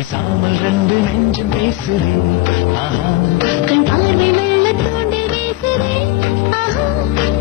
பேசாமல் ரெண்டு நெஞ்சம் பேசுறேன். கண் பார்வை மெல்ல தூண்டி வீசுறேன்.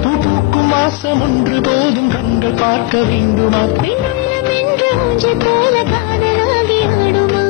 பூ பூக்கும் மாசம் ஒன்று போதும் கண்கள் பார்க்க வேண்டுமா? பெண்ணுள்ளம் என்ற ஊஞ்சல் போல காதலாகி ஆடுமா?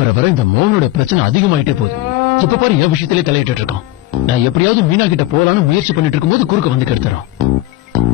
வர வர இந்த மோகனோட பிரச்சனை அதிகமாயிட்டே போகுது. இப்ப பாரு என் விஷயத்திலே தலையிட்டு இருக்கான். நான் எப்படியாவது மீனா கிட்ட போலான்னு முயற்சி பண்ணிட்டு இருக்கும்போது குறுக்க வந்து கெடுத்துறான்.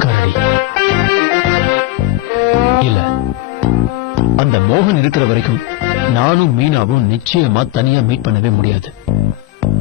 கரடி இல்ல, அந்த மோகன் இருக்கிற வரைக்கும் நானும் மீனாவும் நிச்சயமா தனியா மீட் பண்ணவே முடியாது.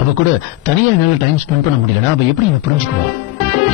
அவ கூட தனியா என்னால டைம் ஸ்பெண்ட் பண்ண முடியலன்னா அவ எப்படி என்ன புரிஞ்சுக்குவா?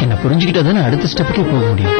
என்ன புரிஞ்சுக்கிட்டா தானே அடுத்த ஸ்டெப்புக்கே போக முடியும்.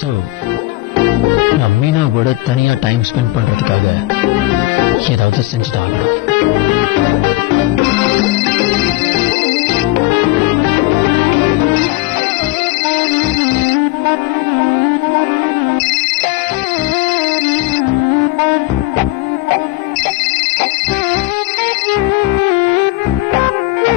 சோ நான் மீனாவோட தனியா டைம் ஸ்பெண்ட் பண்றதுக்காக ஏதாவது செஞ்சுதான் ஆகணும்.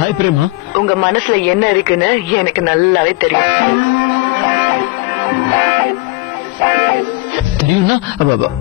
ஹாய் பிரேமா. உங்க மனசுல என்ன இருக்குன்னு எனக்கு நல்லாவே தெரியும். தெரியும்னா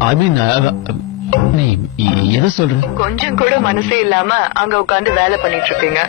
ஐ மீன் நீ எதை சொல்ற? கொஞ்சம் கூட மனசே இல்லாம அங்க உட்கார்ந்து வேலை பண்ணிட்டு இருப்பீங்க.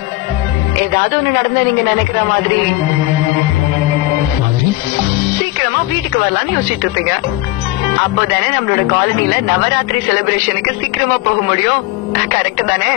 ஏதாவது ஒண்ணு நடந்தா நீங்க நினைக்கிற மாதிரி சீக்கிரமா வீட்டுக்கு வரலாம்னு யோசிச்சுட்டு இருப்பீங்க. அப்போதானே நம்மளோட காலனில நவராத்திரி செலிப்ரேஷனுக்கு சீக்கிரமா போக முடியும். கரெக்ட் தானே?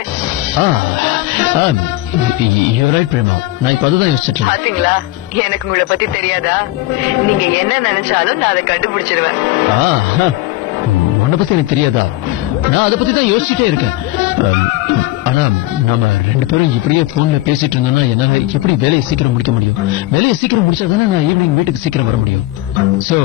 பிரேமா, நான் இப்ப அதுதான் யோசிச்சுட்டு. பாத்தீங்களா, எனக்கு உங்களை பத்தி தெரியாதா? நீங்க என்ன நினைச்சாலும் நான் அதை கண்டுபிடிச்சிருவேன். உன்னை பத்தி எனக்கு தெரியாதா? நான் அதை பத்தி தான் யோசிச்சுட்டே இருக்கேன். ஆனா நாம ரெண்டு பேரும் இப்படியே போன்ல பேசிட்டு இருந்தோம்னா என்னால எப்படி வேலையை சீக்கிரம் முடிக்க முடியும்? வேலையை சீக்கிரம் முடிச்சா தானே நான் ஈவினிங் வீட்டுக்கு சீக்கிரம் வர முடியும். சோ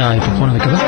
நான் இப்ப போன் வைக்கிறேன்.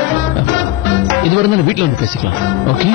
இதுவரை தான் வீட்டுல வந்து பேசிக்கலாம். ஓகே,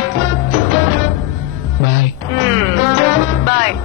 பாய். பாய்.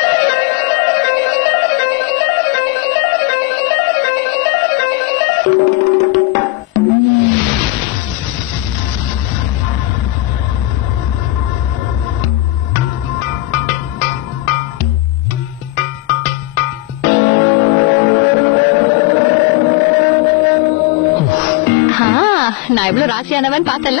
நான் எவ்வளவு ராசியானவன் பார்த்தல.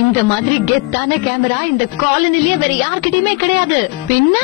இந்த மாதிரி கெத்தான கேமரா இந்த காலனிலேயே வேற யார்கிட்டயுமே கிடையாது. பின்ன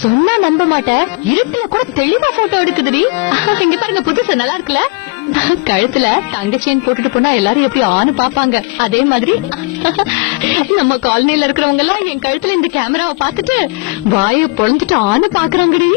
சொன்னா நம்ப மாட்டேன், இருட்டுல கூட தெளிவா போட்டோ எடுக்குதுடி. இங்க பாருங்க, புதுசு நல்லா இருக்குல்ல. கழுத்துல தங்க செயின் போட்டுட்டு போனா எல்லாரும் எப்படி ஆணு பாப்பாங்க, அதே மாதிரி நம்ம காலனில இருக்கிறவங்க எல்லாம் என் கழுத்துல இந்த கேமராவை பார்த்துட்டு வாய பொழந்துட்டு ஆணு பாக்குறாங்கடி.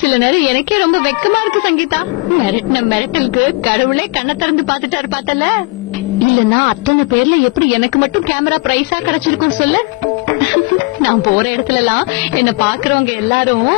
சில நேரம் எனக்கே ரொம்ப வெக்கமா இருக்கு சங்கீதா. மிரட்டலுக்கு கடவுளே கண்ணை திறந்து பாத்துட்டாரு பார்த்தல. இல்லன்னா அத்தனை பேர்ல எப்படி எனக்கு மட்டும் கேமரா பிரைஸா கிடைச்சிருக்கும் சொல்லு. நான் போற இடத்துல எல்லாம் என்ன பாக்குறவங்க எல்லாரும்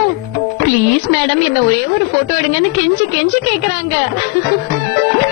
பிளீஸ் மேடம் என்ன ஒரே ஒரு போட்டோ எடுங்கன்னு கெஞ்சி கெஞ்சி கேக்குறாங்க.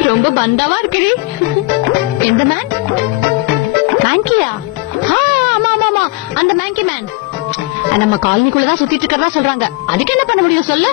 ரொம்ப பந்தாவா இருக்குடி. எந்த மேன்? மேங்கியா? ஆமா ஆமா ஆமா, அந்த மேங்கி மேன் நம்ம காலனிக்குள்ளதான் சுத்திட்டு இருக்கிறதா சொல்றாங்க. அதுக்கு என்ன பண்ண முடியும் சொல்லு?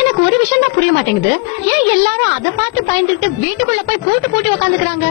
எனக்கு ஒரு விஷயம் தான் புரிய மாட்டேங்குது. ஏன் எல்லாரும் அதை பார்த்து பயந்துட்டு வீட்டுக்குள்ள போய் பூட்டி உக்காந்துக்கிறாங்க?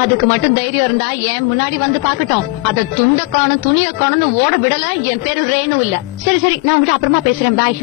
அதுக்கு மட்டும் தைரியம் இருந்தா ஏன் முன்னாடி வந்து பாக்கட்டும். அத துண்ட காணும் துணிய காணும்னு ஓட விடல. என் பேரு ரேணு இல்ல. சரி சரி, நான் உங்ககிட்ட அப்புறமா பேசுறேன். பாய்.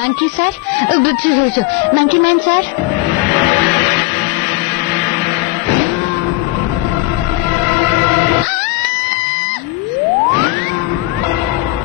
மங்கி சார், மங்கி மேன் சார்.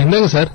என்னங்க சார்?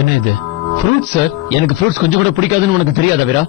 என்ன இது? Fruits sir. எனக்கு ஃப்ரூட்ஸ் கொஞ்சம் கூட பிடிக்காதுன்னு உனக்கு தெரியாதா வீரா?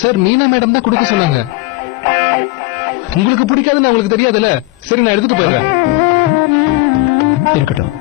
சார், மீனா மேடம் தான் கொடுக்க சொன்னாங்க. உங்களுக்கு பிடிக்காதுன்னு உங்களுக்கு தெரியாதுல்ல. சரி, நான் எடுத்துட்டு போயிடுறேன். இருக்கட்டும்.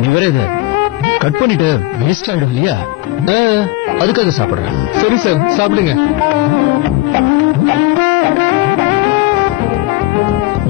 நீ வேற இதை கட் பண்ணிட்டு வேஸ்ட் ஆயிடும் இல்லையா? அதுக்காக சாப்பிடுறேன். சரி சார், சாப்பிடுங்க.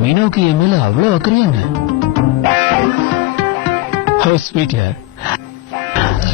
மீனாவுக்கு என் மேல அவ்வளவு அக்கறையாங்க. How sweet, yeah.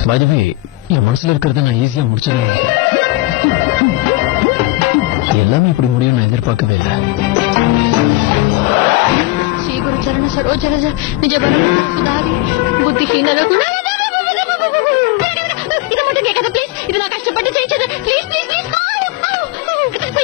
By the way, என் மனசுல இருக்கிறத நான் ஈஸியா முடிச்சிடலாம். எல்லாமே இப்படி முடியும் நான் எதிர்பார்க்கவே இல்லை. ಶ್ರೀ ಗುರು ಚರಣ ಸರೋಜ ರಜ ನಿಜ ಬರ ಸುಧಾರಿ ಬುದ್ಧಿಹೀನರ ಗುಣ இத மட்டும் கேட்காத ப்ளீஸ். இது நான் கஷ்டப்பட்டு ஜெயிச்சது. Please please please.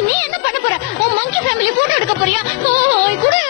நீ என்ன பண்ண போற? உன் மங்கி ஃபேமிலி போட்டோ எடுக்க போறியா? குடு.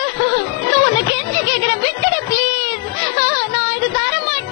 நான் உன்னை கெஞ்சி கேக்குறேன், விட்டுடு ப்ளீஸ். நான் இது தர மாட்டேன்.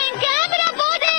என் கேமரா போதே.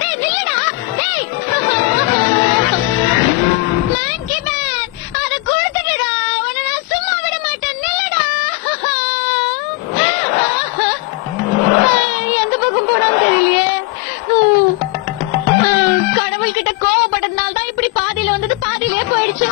டேய் நில்லுடா. டேய் மங்கி மேன், அத கொடுத்துடுடா. உன்னை நான் சும்மா விட மாட்டேன். நில்லுடா. எந்த பக்கம் போனான்னு தெரியலையே. கடவுள் கிட்ட கோவப்பட்டதுனால தான் இப்படி பாதியில வந்தது பாதியிலே போயிடுச்சு.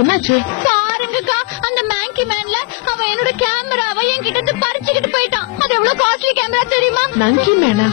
என்னாச்சு? பாருங்கக்கா, அந்த மேங்கி மேன்ல அவன் என்னோட கேமராவை என்கிட்ட இருந்து பறிச்சுக்கிட்டு போயிட்டான். அது எவ்வளவு காஸ்ட்லி கேமரா தெரியுமா? மங்கி மேனா?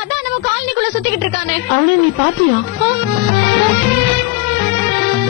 அதான் நம்ம காலனிக்குள்ள சுத்திக்கிட்டு இருக்கானே. அவனை நீ பாத்தியா?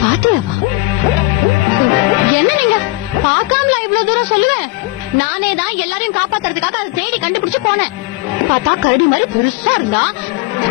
பாத்தியாவா? என்ன நீங்க பாக்காமல இவ்வளவு தூரம் சொல்லுவேன்? நானே தான் எல்லாரையும் காப்பாத்துறதுக்காக அதை தேடி கண்டுபிடிச்சு போனேன். பார்த்தா கரடி மாதிரி பெருசா இருந்தா.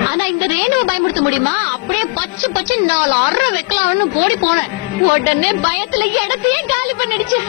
ஆனா இந்த ரேணுவை பயமுறுத்த முடியுமா? அப்படியே பச்சு பச்சு 4 அரை வைக்கலாம்னு போடி போனேன். உடனே பயத்துல இடத்தையே காலி பண்ணிடுச்சு.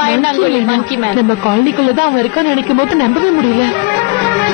பயந்தாங்கோலி மங்கி மேன். நம்ம காலனிக்குள்ளதான் அவன் இருக்கான்னு நினைக்கும் போது நம்பவே முடியல.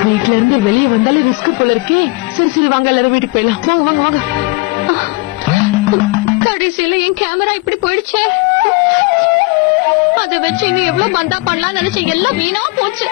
வீட்டுல இருந்து வெளியே வந்தாலும் ரிஸ்க் போல இருக்கே. சரி சரி வாங்க, எல்லாரும் வீட்டுக்கு போயிடலாம். வாங்க வாங்க வாங்க. கடைசியில என் கேமரா இப்படி போயிடுச்சே. அதை வச்சு இன்னும் எவ்வளவு பந்தா பண்ணலாம் நினைச்சேன். எல்லாம் வீணா போச்சு.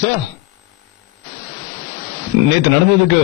சார், நேத்து நடந்ததுக்கு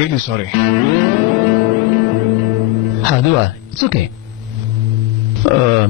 ரியலி சாரி. அதுவா? It's okay.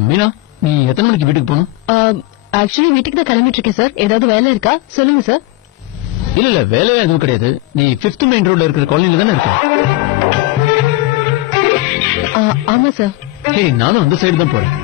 மீனா, நீ எத்தனை மணிக்கு வீட்டுக்கு போகணும்? ஆக்சுவலி வீட்டுக்கு தான் கிளம்பிட்டு இருக்கேன் சார். ஏதாவது வேலை இருக்கா? சொல்லுங்க சார். இல்ல இல்ல, வேலையா எதுவும் கிடையாது. நீ 5th மெயின் ரோட்ல இருக்கிற காலனில தானே இருக்க? ஆமா சார். ஹே, நானும் அந்த சைடு தான் போறேன்.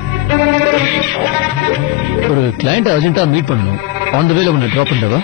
ஒரு கிளையண்ட் அர்ஜென்ட்டா மீட் பண்ணணும். ஆன் த வேல உன்னை டிராப் பண்றவா?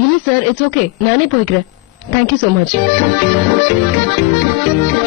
இல்ல சார், இட்ஸ் ஓகே, நானே போய்க்கிறேன். Thank you so much.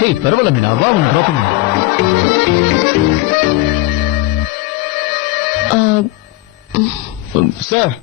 ஹே, பரவாயில்ல மீனா, வா உன்னை டிராப் பண்ணு. சார்,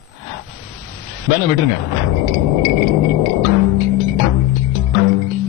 வேணா விட்டுருங்க.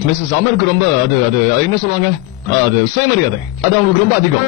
மிஸ்ஸஸ் அமருக்கு ரொம்ப அது அது என்ன சொல்லுவாங்க, அது சுயமரியாதை. அது அவங்களுக்கு ரொம்ப அதிகம்.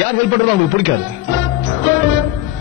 யார் ஹெல்ப் பண்றது அவங்களுக்கு பிடிக்காது.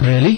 Really?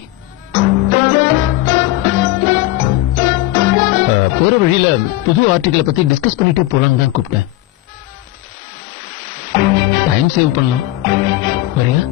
போற வழியில புது ஆர்டிகிளை பத்தி டிஸ்கஸ் பண்ணிட்டு போலான்னு தான் கூப்பிட்டேன். டைம் சேவ் பண்ணலாம். வரியா?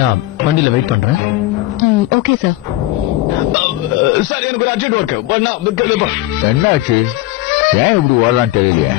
நான் வண்டியில வெயிட் பண்றேன். Okay sir. சார், எனக்கு ஒரு அர்ஜென்ட் ஒர்க். என்னாச்சு? ஏன் இப்படி ஓடலாம் தெரியலையே.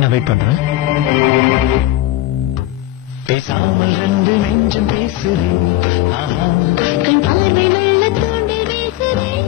நான் வெயிட் பண்றேன். பேசாமல் 2 நெஞ்சம் பேசுறேன். கண் பார்வை மெல்ல தூண்டி பேசுறேன்.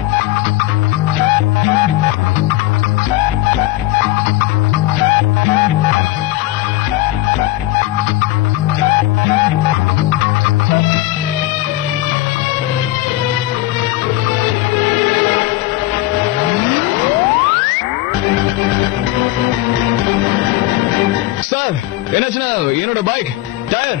சார், என்னாச்சுன்னா என்னோட பைக் டயர்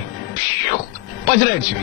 பஞ்சர் ஆயிடுச்சு.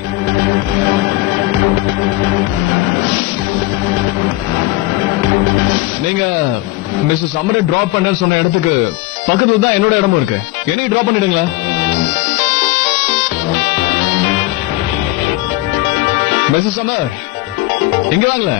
நீங்க மிஸ்ஸஸ் சம்மரை டிராப் பண்ண சொன்ன இடத்துக்கு பக்கத்துல தான் என்னோட இடமும் இருக்கு. என்னையும் டிராப் பண்ணிடுங்களா? மிஸ்ஸஸ் சம்மர் இங்க வாங்கல.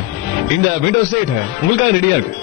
இந்த விண்டோ சீட் உங்களுக்காக ரெடியா இருக்கு.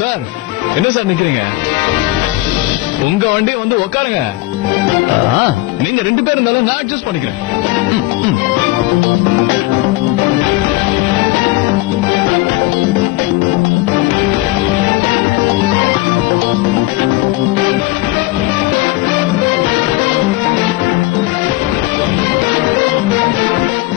சார் என்ன சார் நிக்கிறீங்க? உங்க வண்டி வந்து உட்காருங்க. நீங்க 2 பேர் இருந்தாலும் நான் அட்ஜஸ்ட் பண்ணிக்கிறேன்.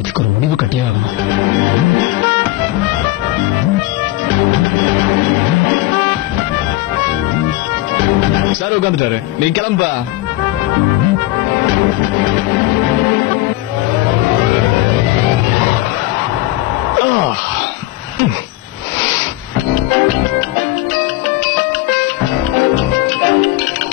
இதுக்கு ஒரு முடிவு கட்டியே ஆகணும். சார் உட்காந்துட்டாரு, நீ கிளம்பா.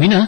மீனா,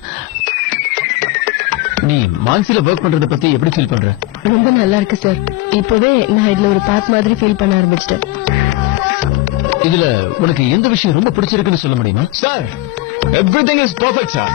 நீ மான்சில ஒர்க் பண்றத பத்தி எப்படி ஃபீல் பண்ற? ரொம்ப நல்லா இருக்கு சார். இப்பவே நான் இதுல ஒரு பார்ட் மாதிரி ஃபீல் பண்ண ஆரம்பிச்சிட்டேன். இதுல உனக்கு எந்த விஷயம் ரொம்ப பிடிச்சிருக்குன்னு சொல்ல முடியுமா? Sir everything is perfect sir.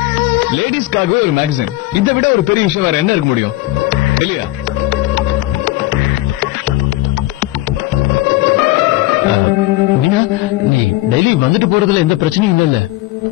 லேடிஸ்க்காகவே ஒரு மேகசின், இதை விட ஒரு பெரிய விஷயம் வேற என்ன இருக்க முடியும் இல்லையா? மீனா, நீ டெய்லி வந்துட்டு போறதுல எந்த பிரச்சனையும் இல்ல?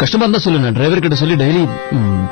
கஷ்டமா இருந்தா சொல்லு, நான் டிரைவர் கிட்ட சொல்லி டெய்லி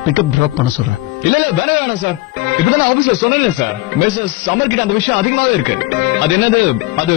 பிக்கப் டிராப் பண்ண சொல்றேன். இல்ல வேணாம் சார். இப்பதான் ஆபீஸ்ல சொன்னேன் சார், மிஸ்ஸஸ் சம்மர் கிட்ட அந்த விஷயம் அதிகமாவே இருக்கு. அது என்னது? அது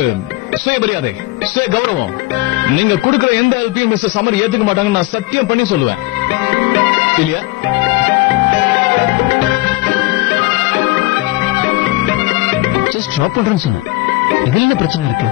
சுயமரியாதை, சுய கௌரவம். நீங்க கொடுக்கிற எந்த ஹெல்ப்பையும் மிஸ்ஸஸ் சம்மர் ஏத்துக்க மாட்டாங்கன்னு நான் சத்தியம் பண்ணி சொல்லுவேன் இல்லையா? ஜஸ்ட் டிராப் பண்றேன்னு சொன்னேன். இதுல என்ன பிரச்சனை இருக்கு?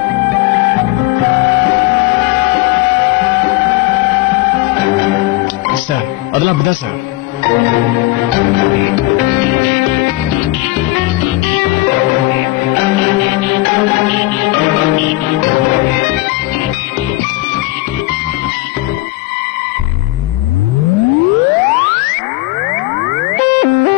சார் அதெல்லாம் அப்படிதான் சார்.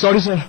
சாரி சார்,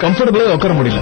கம்ஃபர்டபுளா உட்கார முடியல.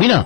மீனா,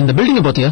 இந்த பில்டிங் பாத்தியா?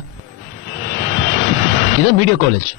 இதான் மீடியா காலேஜ்.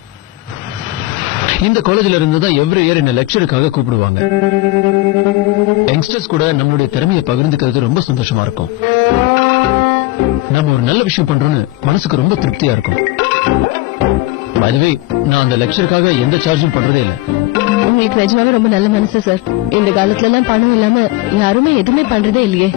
இந்த காலேஜ்ல இருந்து தான் எவ்ரி இயர் என்ன லெக்சருக்காக கூப்பிடுவாங்க. யங்ஸ்டர்ஸ் கூட நம்மளுடைய திறமையை பகிர்ந்துக்கிறது ரொம்ப சந்தோஷமா இருக்கும். நம்ம ஒரு நல்ல விஷயம் பண்றோம்னு மனசுக்கு ரொம்ப திருப்தியா இருக்கும். பை தி வே, நான் அந்த லெக்சருக்காக எந்த சார்ஜும் பண்றதே இல்ல. உங்களுக்கு நிஜமாவே ரொம்ப நல்ல மனசு சார். இந்த காலத்துல எல்லாம் பணம் இல்லாம யாருமே எதுவுமே பண்றதே இல்லையே.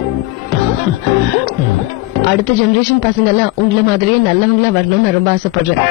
அடுத்த ஜெனரேஷன் பசங்க எல்லாம் உங்களை மாதிரியே நல்லவங்களா வரணும்னு நான் ரொம்ப ஆசைப்படுறேன்.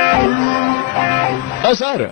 சார்,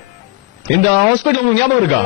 இந்த ஹாஸ்பிட்டல் உங்களுக்கு ஞாபகம் இருக்கா?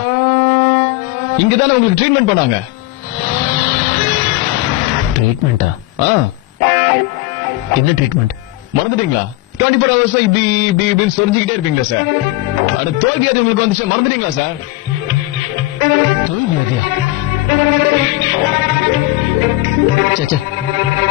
இங்கதானே உங்களுக்கு ட்ரீட்மெண்ட் பண்ணாங்க. ட்ரீட்மெண்டா? என்ன ட்ரீட்மெண்ட்? மறந்துட்டீங்களா? 24 hours இப்படி சொரிஞ்சுக்கிட்டே இருப்பீங்களா சார்? அது தோல் வியாதி உங்களுக்கு வந்துச்சு, மறந்துட்டீங்களா சார்? தோல் வியாதியா?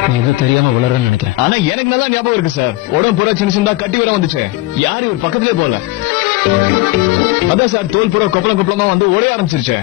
நீ எதுவும் தெரியாம வளர்றன்னு நினைக்கிறேன். ஆனா எனக்கு நல்லா ஞாபகம் இருக்கு சார். உடம்பு பூரா சின்ன சின்னதா கட்டி வர வந்துச்சு. யாரு ஒரு பக்கத்திலே போல. அதான் சார், தோல் பூரா கொப்பளமா வந்து உடைய ஆரம்பிச்சிருச்சு.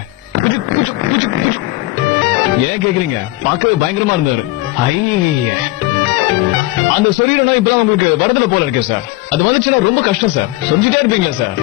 ஏன் கேக்குறீங்க? பார்க்கவே பயங்கரமா இருந்தாரு. அந்த சொரியணும் இப்பதான் உங்களுக்கு வரதுல போல இருக்கு சார். அது வந்துச்சுன்னா ரொம்ப கஷ்டம் சார். சொல்லிட்டே இருப்பீங்களா சார்?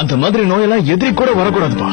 அந்த மாதிரி நோயெல்லாம் எதிரி கூட வரக்கூடாதுப்பா.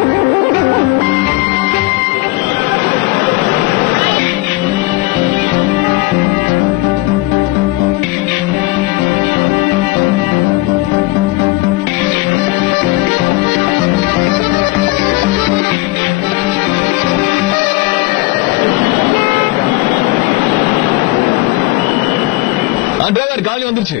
டிரைவர் காலி வந்துருச்சு.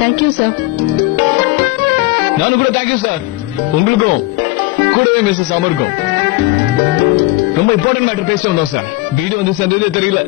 Thank you sir. நானும் கூட தேங்க்யூ சார். உங்களுக்கும் கூடவே மிஸ்ஸஸ் அமருக்கும். ரொம்ப இம்பார்ட்டன்ட் மேட்டர் பேச வந்தோம் சார். வீடு வந்து சேர்ந்ததே தெரியல.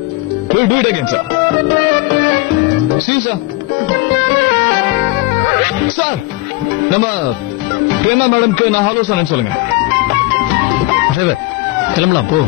We'll do it again, sir. See you, sir. Sir, நம்ம பிரேமா மேடம்க்கு நான் ஹலோ சொன்னேன்னு சொல்லுங்க. டிரைவர் கிளம்பலாம் போ.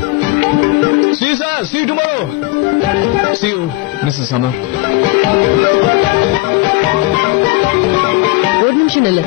See you, sir. See you tomorrow. See you, Mrs. Summer. ஒரு நிமிஷம் இல்ல.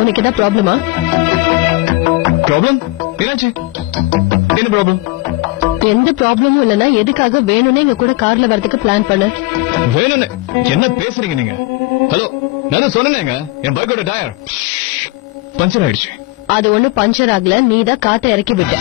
உனக்கு ஏதாவது ப்ராப்ளமா? ப்ராப்ளம் என்னாச்சு? என்ன ப்ராப்ளம்? எந்த ப்ராப்ளமும் இல்லனா எதுக்காக வேணும்னே எங்க கூட கார்ல வரதுக்கு பிளான் பண்ண? வேணும்னு என்ன பேசுறீங்க நீங்க? ஹலோ, நான் சொன்னேங்க என் பைக்கோட டயர் பஞ்சர் ஆயிடுச்சு. அது ஒண்ணு பஞ்சர் ஆகல, நீதான் காத்தை இறக்கி விட்ட.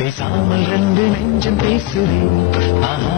பேசாமல் ரெண்டு நெஞ்சம் பேசுறேன். ஆஹா,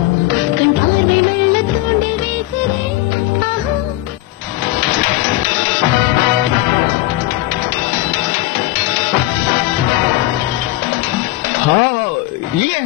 கண் பார்வை மெல்ல தூண்டி வீசுறேன். இல்லையே,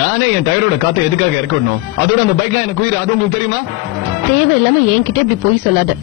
நானே என் டயரோட காத்தை எதுக்காக இறக்க விடணும்? அதோட அந்த பைக்ல எனக்கு உயிர், அது உங்களுக்கு தெரியுமா? தேவையில்லாம என்கிட்ட இப்படி போய் சொல்லாத.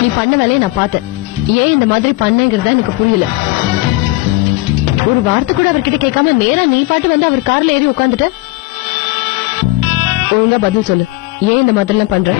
நீ பண்ண வேலையை நான் பார்த்தேன். ஏன் இந்த மாதிரி பண்ணங்கிறதா எனக்கு புரியல. ஒரு வார்த்தை கூட அவர்கிட்ட கேட்காம நேரா நீ பாட்டு வந்து அவர் கார்ல ஏறி உட்காந்துட்ட. ஒழுங்கா பதில் சொல்லு, ஏன் இந்த மாதிரி எல்லாம் பண்ற?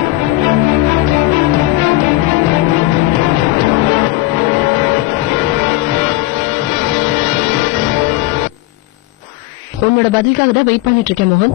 உன்னோட பதிலுக்காக தான் வெயிட் பண்ணிட்டு இருக்கேன் மோகன்.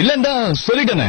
இல்லன்னா சொல்லிட்டேனே.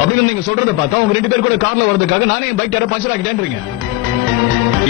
அப்படின்னு நீங்க சொல்றத பார்த்தா உங்க 2 பேர் கூட கார்ல வரதுக்காக நானே என் பைக் டயரை பஞ்சர் ஆக்கிட்டேன்றீங்க.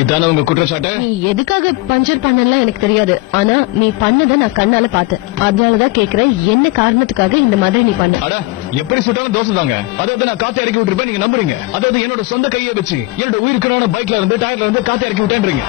இதான உங்க குற்றச்சாட்டு? நீ எதுக்காக பஞ்சர் பண்ணலாம் எனக்கு தெரியாது. ஆனா நீ பண்ணத நான் கண்ணால பார்த்தேன். அதனாலதான் கேக்குறேன், என்ன காரணத்துக்காக இந்த மாதிரி நீ பண்ண? அட, எப்படி சுட்டாலும் தோசை தாங்க. அதாவது நான் காத்தை இறக்கி விட்டுருப்பேன், நீங்க நம்புறீங்க. அதாவது என்னோட சொந்த கையை வச்சு என்னோட உயிருக்கான பைக்ல இருந்து டயர்ல இருந்து காத்தை இறக்கி விட்டேன்றீங்க.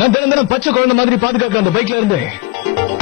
நான் தினம் பச்சை குழந்தை மாதிரி பாதுகாக்க அந்த பைக்ல இருந்து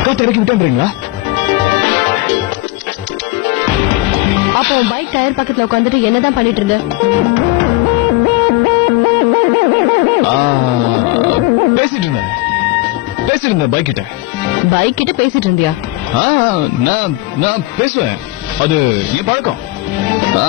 காத்தை இறக்கி விட்டேன்றீங்களா? அப்போ பைக் டயர் பக்கத்துல உட்காந்துட்டு என்னதான் பண்ணிட்டு இருந்த? பேசிட்டு இருந்தேன் பைக் கிட்ட. பைக் கிட்ட பேசிட்டு இருந்தியா? நான் பேசுவேன், அது என் பழக்கம்.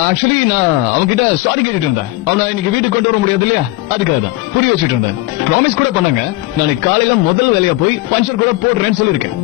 ஆக்சுவலி நான் அவன்கிட்ட சாரி கேட்டுட்டு இருந்தேன். அவனை இன்னைக்கு வீட்டுக்கு கொண்டு வர முடியாது இல்லையா, அதுக்காக தான் புரிய வச்சுட்டு இருந்தேன். ப்ராமிஸ் கூட பண்ணாங்க, நாளைக்கு காலையில முதல் வேலையா போய் பஞ்சர் கூட போடுறேன்னு சொல்லிருக்கேன்.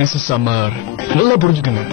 மிஸ்ஸஸ் சம்மர், நல்லா புரிஞ்சுக்கங்க.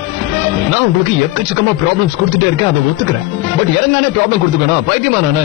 நான் உங்களுக்கு எக்கச்சக்கமா ப்ராப்ளம்ஸ் கொடுத்துட்டே இருக்கேன், அதை ஒத்துக்கிறேன். பட் இறங்கானே ப்ராப்ளம் கொடுத்துக்கணும், பைத்தியமா நானு?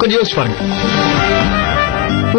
கொஞ்சம் யோசிச்சு பாருங்க.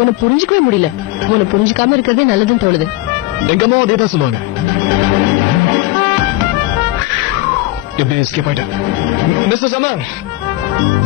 உன்னை புரிஞ்சுக்கவே முடியல. உன்னை புரிஞ்சுக்காம இருக்கிறதே நல்லதுன்னு தோணுது. எங்க அம்மா அதே தான் சொல்லுவாங்க. எப்படி எஸ்கேப் ஆயிட்டேன்? மிஸ்டர் சம்மர்,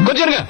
கொஞ்சம் இருங்க.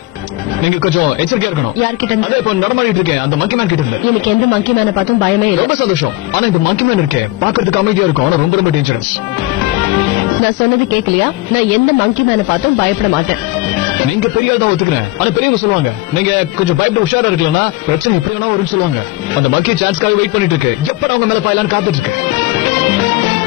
நீங்க கொஞ்சம் எச்சரிக்கையா இருக்கணும். யார்கிட்ட? அதே இப்ப நடமாடிட்டு இருக்கேன் அந்த மங்கி மேன் கிட்ட இல்ல. எனக்கு எந்த மங்கி மேனை பார்த்தும் பயமே இல்லை. ரொம்ப சந்தோஷம். ஆனா இந்த மங்கி மேன் இருக்கே, பாக்குறதுக்கு அமைதியா இருக்கும், ஆனா ரொம்ப ரொம்ப டேஞ்சரஸ். நான் சொன்னது கேட்கலையா? நான் எந்த மங்கி மேனை பார்த்தும் பயப்பட மாட்டேன். நீங்க பெரிய ஆள் தான் ஒத்துக்கிறேன். ஆனா பெரியவங்க சொல்லுவாங்க, நீங்க கொஞ்சம் பயப்பட உஷாரா இருக்கலன்னா பிரச்சனை எப்படி வேணா வரும்னு சொல்லுவாங்க. அந்த மக்கி சான்ஸ்க்காக வெயிட் பண்ணிட்டு இருக்கு, எப்ப அவங்க மேல பாயலான்னு காத்துட்டு இருக்கு.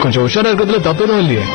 கொஞ்சம் உஷாரா இருக்கிறதுல தப்புதான் இல்லையே.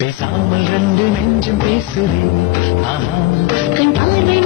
பேசாமல் ரெண்டு நெஞ்சம் பேசுறேன். ஆஹா, கண் பார்வை